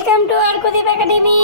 Welcome to আরকুদীপ academy.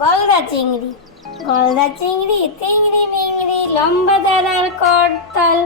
গলদা চিংড়ি, গলদা চিংড়ি, চিংড়ি মিংড়ি, লম্বা দাঁড়ার করতল,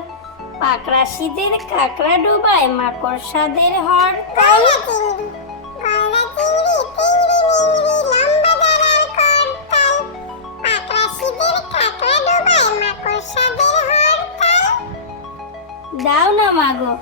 পাকড়া শীতের কাঁকড়া ডোবায় মাকড়সাদের হরতাল। দাও না মাগো,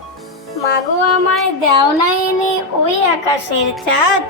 মাগো আমায় দাও না এনে ওই আকাশের চাঁদ,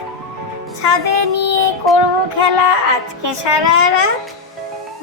ছাদে নিয়ে করব খেলা আজকে সারা রাত।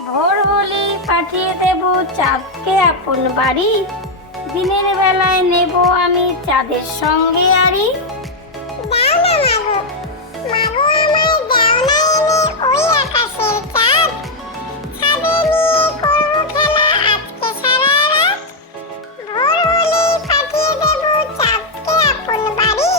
ভোর হলেই পাঠিয়ে দেব চাঁদকে আপন বাড়ি, দিনের বেলায় নেব আমি চাঁদের সঙ্গে আড়ি। দাও না মাগো, মাগো আমায় দাও না এনে ওই আকাশের চাঁদ, ছাদে নিয়ে করব খেলা আজকে সারা রাত। ভোর হলেই পাঠিয়ে দেব চাঁদকে আপন বাড়ি,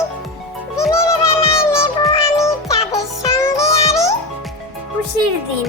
দিনের বেলায় নেব আমি চাঁদের সঙ্গে আড়ি। খুশির দিন,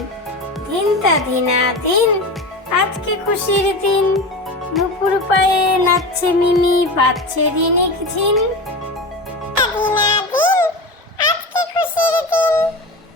দিনটা দিনা দিন, আজকে খুশির দিন, নুপুর পায়ে নাচছে মিমি, বাজছে রিনিক ঝিন। দিনা দিন, আজকে খুশির দিন,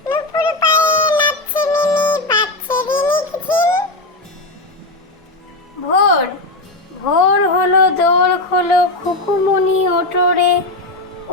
নুপুর পায়ে নাচছে মিমি, বাজছে রিনিক ঝিন। ভোর, ভোর হলো দৌড় খোলো খুকুমনি ওঠরে,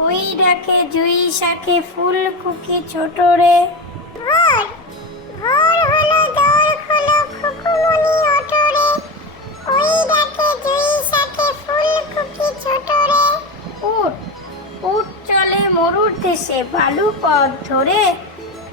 ওই ডাকে জুই শাকে ফুলকুকি ছোটরে। ভোর, ভোর হলো দৌড় খোলো খুকুমনি ওঠরে, ওই ডাকে জুই শাকে ফুলকুকি ছোটরে। উঠ, উঠ চলে মরুর দেশে বালু পথ ধরে,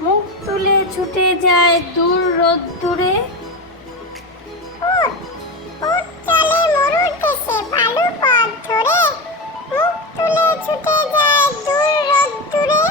মুখ তুলে ছুটে যায় দূর রোদ্দুরে। উঠ, উঠ চলে মরুর দেশে বালু পথ ধরে, মুখ তুলে ছুটে যায় দূর রোদ্দুরে।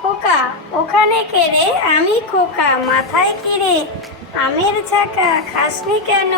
খোকা ওখানে কেড়ে আমি খোকা, মাথায় কিরে আমের ছাকা, খাসনি কেন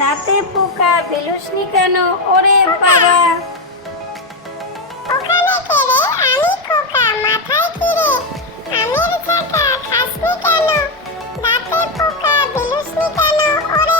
দাঁতে পোকা, বেলুসনি কেন ওরে বাবা। ওখানে কেড়ে আমি খোকা, মাথায় কিরে আমের ছাকা, খাসনি কেন দাঁতে পোকা, বেলুসনি কেন ওরে